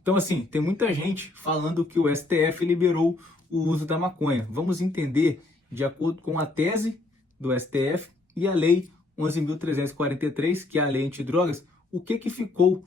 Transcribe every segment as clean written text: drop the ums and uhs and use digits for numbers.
Então, assim, tem muita gente falando que o STF liberou o uso da maconha. Vamos entender, de acordo com a tese do STF e a Lei 11.343, que é a Lei Antidrogas, o que ficou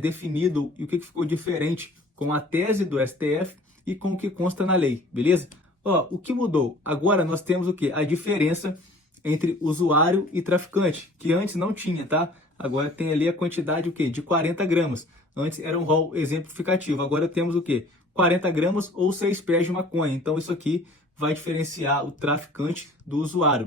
definido e o que ficou diferente com a tese do STF e com o que consta na lei, beleza? Ó, o que mudou? Agora nós temos o que? A diferença entre usuário e traficante, que antes não tinha, tá? Agora tem ali a quantidade o quê? De 40 gramas. Antes era um rol exemplificativo. Agora temos o quê? 40 gramas ou 6 pés de maconha. Então isso aqui vai diferenciar o traficante do usuário,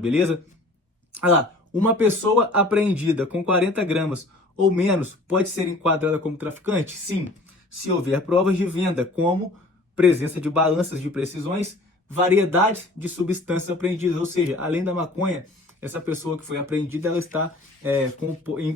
beleza? Olha lá, uma pessoa apreendida com 40 gramas ou menos pode ser enquadrada como traficante? Sim, se houver provas de venda, como presença de balanças de precisões, variedade de substâncias apreendidas, ou seja, além da maconha, essa pessoa que foi apreendida, ela está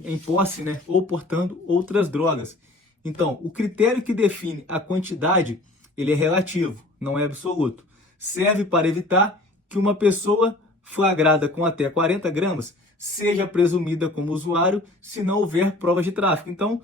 em posse, né, ou portando outras drogas. Então, o critério que define a quantidade, ele é relativo, não é absoluto. Serve para evitar que uma pessoa flagrada com até 40 gramas seja presumida como usuário se não houver provas de tráfico. Então,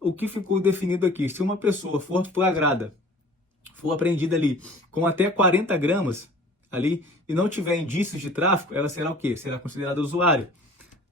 o que ficou definido aqui, se uma pessoa for flagrada, for apreendida ali com até 40 gramas ali e não tiver indícios de tráfico, ela será o quê? Será considerada usuário.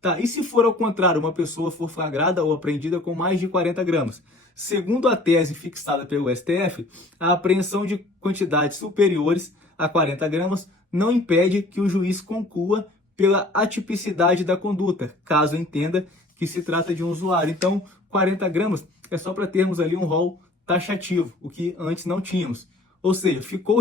Tá, e se for ao contrário, uma pessoa for flagrada ou apreendida com mais de 40 gramas? Segundo a tese fixada pelo STF, a apreensão de quantidades superiores a 40 gramas não impede que o juiz conclua pela atipicidade da conduta, caso entenda que se trata de um usuário. Então, 40 gramas é só para termos ali um rol taxativo, o que antes não tínhamos. Ou seja, ficou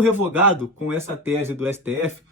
revogado com essa tese do STF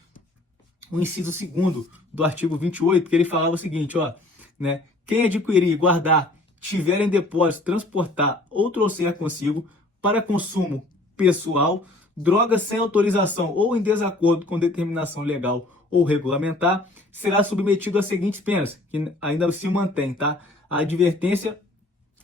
o inciso 2º do artigo 28, que ele falava o seguinte, ó, né, quem adquirir, guardar, tiver em depósito, transportar ou trouxer consigo para consumo pessoal, drogas sem autorização ou em desacordo com determinação legal ou regulamentar, será submetido às seguintes penas, que ainda se mantém, tá? A advertência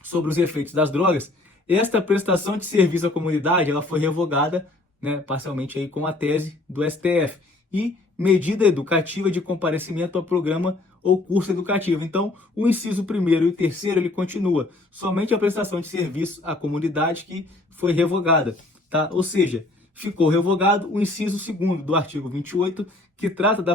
sobre os efeitos das drogas. Esta prestação de serviço à comunidade, ela foi revogada, né, parcialmente aí com a tese do STF. E medida educativa de comparecimento ao programa ou curso educativo. Então, o inciso 1º e o 3º, ele continua. Somente a prestação de serviço à comunidade que foi revogada, tá? Ou seja, ficou revogado o inciso 2º do artigo 28, que trata da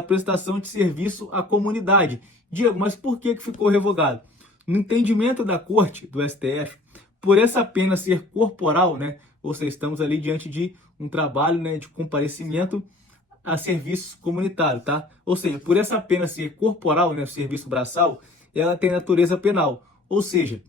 prestação de serviço à comunidade. Diego, mas por que ficou revogado? No entendimento da Corte, do STF, por essa pena ser corporal, né? Ou seja, estamos ali diante de um trabalho, né, de comparecimento a serviço comunitário, tá? Ou seja, por essa pena ser corporal, né, serviço braçal, ela tem natureza penal. Ou seja,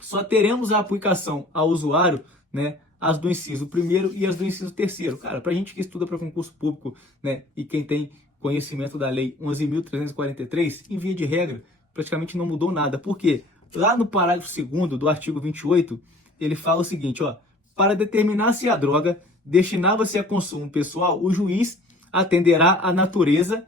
só teremos a aplicação ao usuário, né, as do inciso 1º e as do inciso 3º. Cara, para a gente que estuda para concurso público, né, e quem tem conhecimento da Lei 11.343, em via de regra, praticamente não mudou nada. Por quê? Lá no parágrafo 2º do artigo 28, ele fala o seguinte, ó, para determinar se a droga destinava-se a consumo pessoal, o juiz atenderá à natureza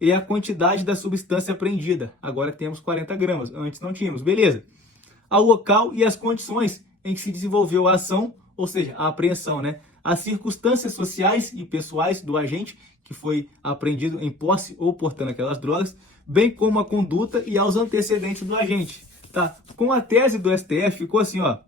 e à quantidade da substância apreendida. Agora temos 40 gramas, antes não tínhamos, beleza. Ao local e às condições em que se desenvolveu a ação, ou seja, a apreensão, né? As circunstâncias sociais e pessoais do agente que foi apreendido em posse ou portando aquelas drogas, bem como a conduta e aos antecedentes do agente. Tá? Com a tese do STF ficou assim, ó.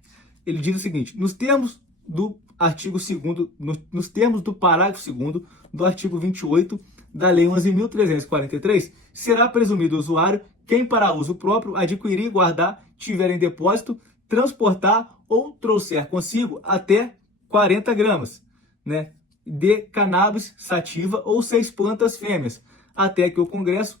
Ele diz o seguinte, nos termos do artigo 2º, nos termos do parágrafo 2º do artigo 28 da Lei 11.343, será presumido usuário quem para uso próprio adquirir, guardar, tiver em depósito, transportar ou trouxer consigo até 40 gramas, né, de cannabis sativa ou 6 plantas fêmeas, até que o Congresso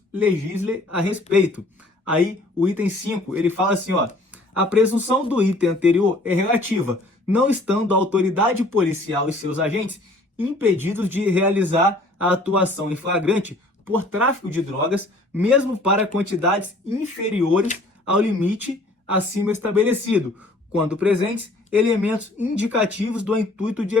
legisle a respeito. Aí o item 5, ele fala assim, ó, a presunção do item anterior é relativa, não estando a autoridade policial e seus agentes impedidos de realizar a atuação em flagrante por tráfico de drogas, mesmo para quantidades inferiores ao limite acima estabelecido, quando presentes elementos indicativos do intuito de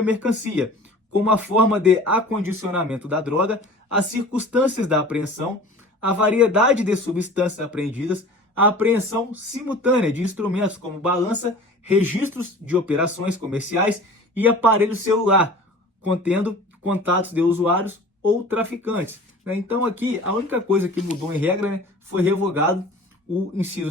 mercancia, como a forma de acondicionamento da droga, as circunstâncias da apreensão, a variedade de substâncias apreendidas, a apreensão simultânea de instrumentos como balança, registros de operações comerciais e aparelho celular, contendo contatos de usuários ou traficantes. Então aqui a única coisa que mudou em regra, né, foi revogado o inciso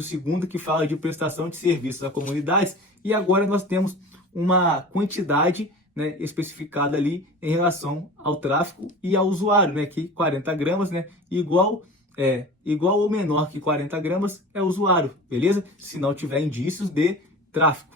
2º, que fala de prestação de serviços a comunidades, e agora nós temos uma quantidade, né, especificada ali em relação ao tráfego e ao usuário, né, que 40 gramas, né, igual ou menor que 40 gramas é usuário, beleza? Se não tiver indícios de tráfego.